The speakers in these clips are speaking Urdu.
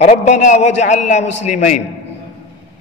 ربنا وجعلنا مسلمین،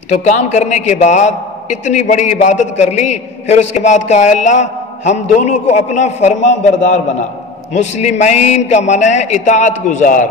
تو کام کرنے کے بعد اتنی بڑی عبادت کر لی، پھر اس کے بعد کہا اللہ ہم دونوں کو اپنا فرما بردار بنا۔ مسلمین کا معنی ہے اطاعت گزار،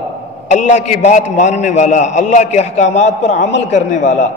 اللہ کی بات ماننے والا، اللہ کے احکامات پر عمل کرنے والا۔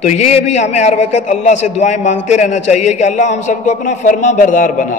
تو یہ بھی ہمیں ہر وقت اللہ سے دعائیں مانگتے رہنا چاہیے کہ اللہ ہم سب کو اپنا فرما بردار بنا،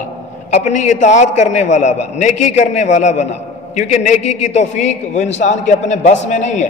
اپنی اطاعت کرنے والا بنا، نیکی کرنے والا بنا، کیونکہ نیکی کی توفیق وہ انسان کے اپنے بس میں نہیں ہے۔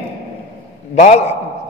بعض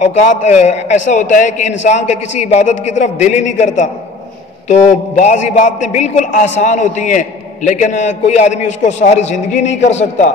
اوقات ایسا ہوتا ہے کہ انسان کا کسی عبادت کی طرف دل ہی نہیں کرتا، تو بعض عبادتیں بالکل آسان ہوتی ہیں لیکن کوئی آدمی اس کو ساری زندگی نہیں کر سکتا۔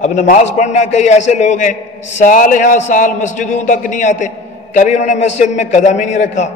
اب نماز پڑھنا، کئی ایسے لوگ ہیں سال مسجدوں تک نہیں آتے، کبھی انہوں نے مسجد میں قدم ہی نہیں رکھا۔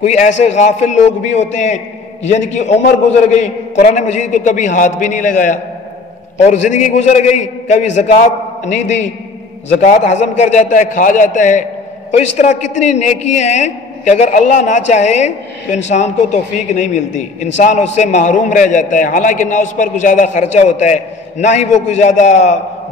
کوئی ایسے غافل لوگ بھی ہوتے ہیں جن کی عمر گزر گئی، قرآن مجید کو کبھی ہاتھ بھی نہیں لگایا، اور زندگی گزر گئی کبھی زکوٰۃ نہیں دی، زکوٰۃ ہضم کر جاتا ہے، کھا جاتا ہے۔ تو اس طرح کتنی نیکیاں ہیں کہ اگر اللہ نہ چاہے تو انسان کو توفیق نہیں ملتی، انسان اس سے محروم رہ جاتا ہے، حالانکہ نہ اس پر کوئی زیادہ خرچہ ہوتا ہے، نہ ہی وہ کوئی زیادہ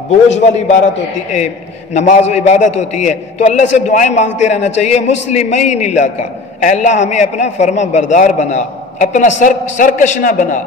بوجھ والی عبادت ہوتی ہے، نماز و عبادت ہوتی ہے۔ تو اللہ سے دعائیں مانگتے رہنا چاہیے۔ مسلمین اللہ کا، اے اللہ ہمیں اپنا فرما بردار بنا، اپنا سرکش نہ بنا،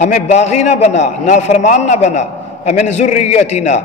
ہمیں باغی نہ بنا، نافرمان نہ بنا، ہمیں ذریتنا۔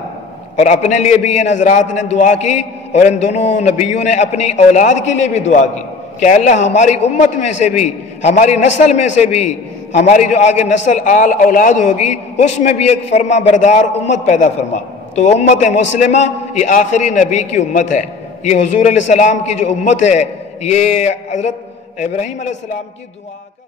اور اپنے لیے بھی یہ حضرات نے دعا کی، اور ان دونوں نبیوں نے اپنی اولاد کے لیے بھی دعا کی کہ اللہ ہماری امت میں سے بھی، ہماری نسل میں سے بھی، ہماری جو آگے نسل آل اولاد ہوگی اس میں بھی ایک فرما بردار امت پیدا فرما۔ تو امت مسلمہ یہ آخری نبی کی امت ہے، یہ حضور علیہ السلام کی جو امت ہے، یہ حضرت ابراہیم علیہ السلام کی دعا کا